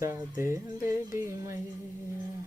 पहुँचा दे देवी मैया।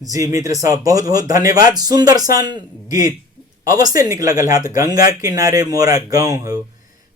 जी मित्र सब बहुत बहुत धन्यवाद। सुंदर सन गीत अवश्य निक लगल है। गंगा किनारे मोरा गाँव हो,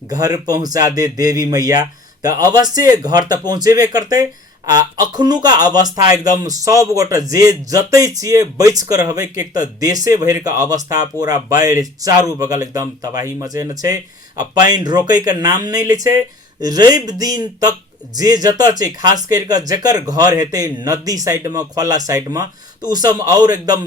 घर पहुँचा दे देवी मैया। तो अवश्य घर तो पहुँचेबे करते। आ अखनु का अवस्था एकदम सब गोटे जे जतै छिए बच कर रहबे कि तो देशे भर का अवस्था पूरा बाढ़ चारू बगल एकदम तबाही मचेने छे। आ पानी रोकै के नाम नहीं ले छे। रवि दिन तक जे जतऽ छै खास करके जकर घर हेतै नदी साइड में खोला साइड में तो उ सब और एकदम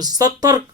सतर्क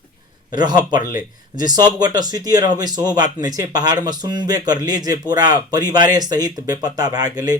रह पड़ले। जे सब गोटे सुतिए रहबै सेहो बात नहीं छै। पहाड़ में सुनबे करलिए जे पूरा परिवारे सहित बेपत्ता भए गेलै।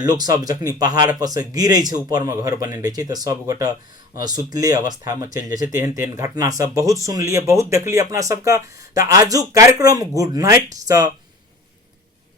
लोग सब जखनी पहाड़ पर से गिरै छै ऊपर में घर बने रहे छै तो सब गोटे सुतले अवस्था में चल जाए। तेहन तेहन घटना सब बहुत सुनलिए, बहुत देखलिए अपना सबका। तो आजुक कार्यक्रम गुड नाइट से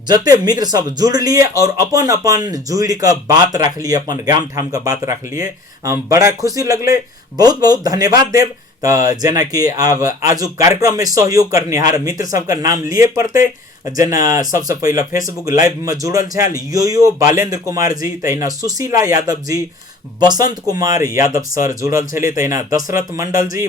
जते मित्र सब जुड़लिए और अपन अपन जुड़ के बात रखलिए, अपन गाम ठाम के बात रखलिए, बड़ा खुशी लगले। बहुत बहुत धन्यवाद देव। तो जना कि अब आजुक कार्यक्रम में सहयोग करनिहार मित्र सबका नाम लिए पड़ते। जना सबसे पहले फेसबुक लाइव में जुड़ल छल यो बालेंद्र कुमार जी, तहिना सुशीला यादव जी, बसंत कुमार यादव सर जुड़ल छले, तहिना दशरथ मंडल जी,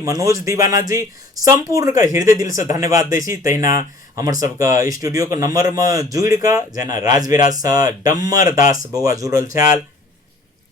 मनोज दीवाना जी, संपूर्ण का हृदय दिल से धन्यवाद दै छी। तहिना हमर सबका स्टूडियो के नंबर में जुड़ के जना राजविराज सह डम्मर दास बउआ जुड़ल छल।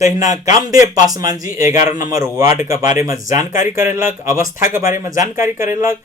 तहिना कामदेव पासवान जी 11 नंबर वार्ड के बारे में जानकारी करेलक, अवस्था के बारे में जानकारी करेलक।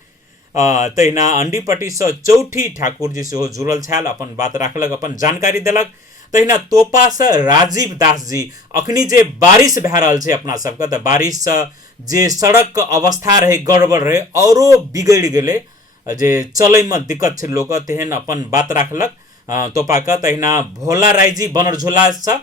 तहिना अंडीपट्टी से चौठी ठाकुर जी सेहो जुड़ल छल, अपन बात रखलक, अपन जानकारी देलक। तहिना तोपा से राजीव दास जी अखनी जे बारिश भए रहल छै अपना सबके, तो बारिश से जे सड़क के अवस्था रहे गड़बड़ रहे औरो बिगड़ गेले, जे चलै में दिक्कत छै लोग, तेहन अपन बात रखलक तोपा के। तहिना भोला राय जी बनरझोला से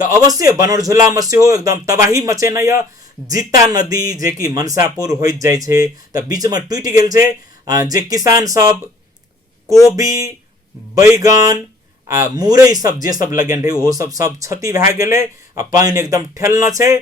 तो अवश्य बनरझोला में सेहो एकदम तबाही मचेने य। जीता नदी जे कि मनसापुर होइत जाइ छै तो बीच में टूटि गेल छै। जे किसान सब कोबी बैगन आ मुरई सब जे सब लगन रहे वो सब क्षति भए गेले। आ पानी एकदम ठेलना छै,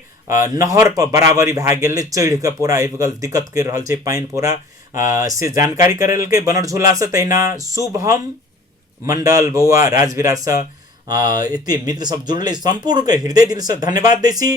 नहर पर बराबरी भए गेले, चढ़ के पूरा बगल दिक्कत कर रहल छै पानी पूरा। से जानकारी करेलकै बनरझोला से। तहिना शुभम मंडल बउआ राजविराज से एते मित्र सब जुड़ले, संपूर्ण के हृदय दिल से धन्यवाद दै छी।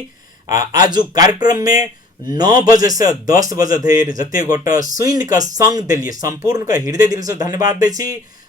आज कार्यक्रम में 9 बजे से 10 बजे धरि जते गोटे सुन के संग दिलिए, संपूर्ण के हृदय दिल से धन्यवाद दै छी।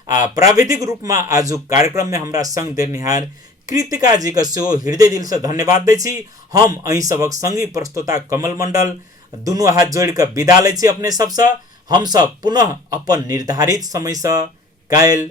प्राविधिक रूप में आज कार्यक्रम में हमरा संग देनिहार कृतिका जी के सेहो हृदय दिल से धन्यवाद दै छी। हम अहीं सबक संगी प्रस्तुता कमल मंडल दुनू हाथ जोड़ के विदा लै छी अपने सबसे। हम सब पुनः अपन निर्धारित समय से काल्हि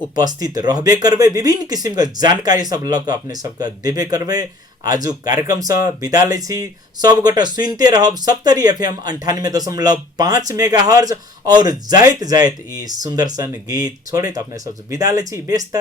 उपस्थित रहबे करबे, विभिन्न किस्म के जानकारी सब लग अपने सबके देबे करबे। आज कार्यक्रम से विदा लै छी। सब गोटे सुनते रहब 70 FM 98.5 मेगाहर्ज और जाइत जाइत ई सुंदर सन गीत छोड़े तो अपने सब विदा लै छी। बेस्त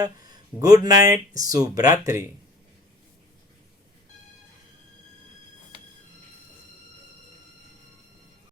गुड नाइट, शुभ रात्रि।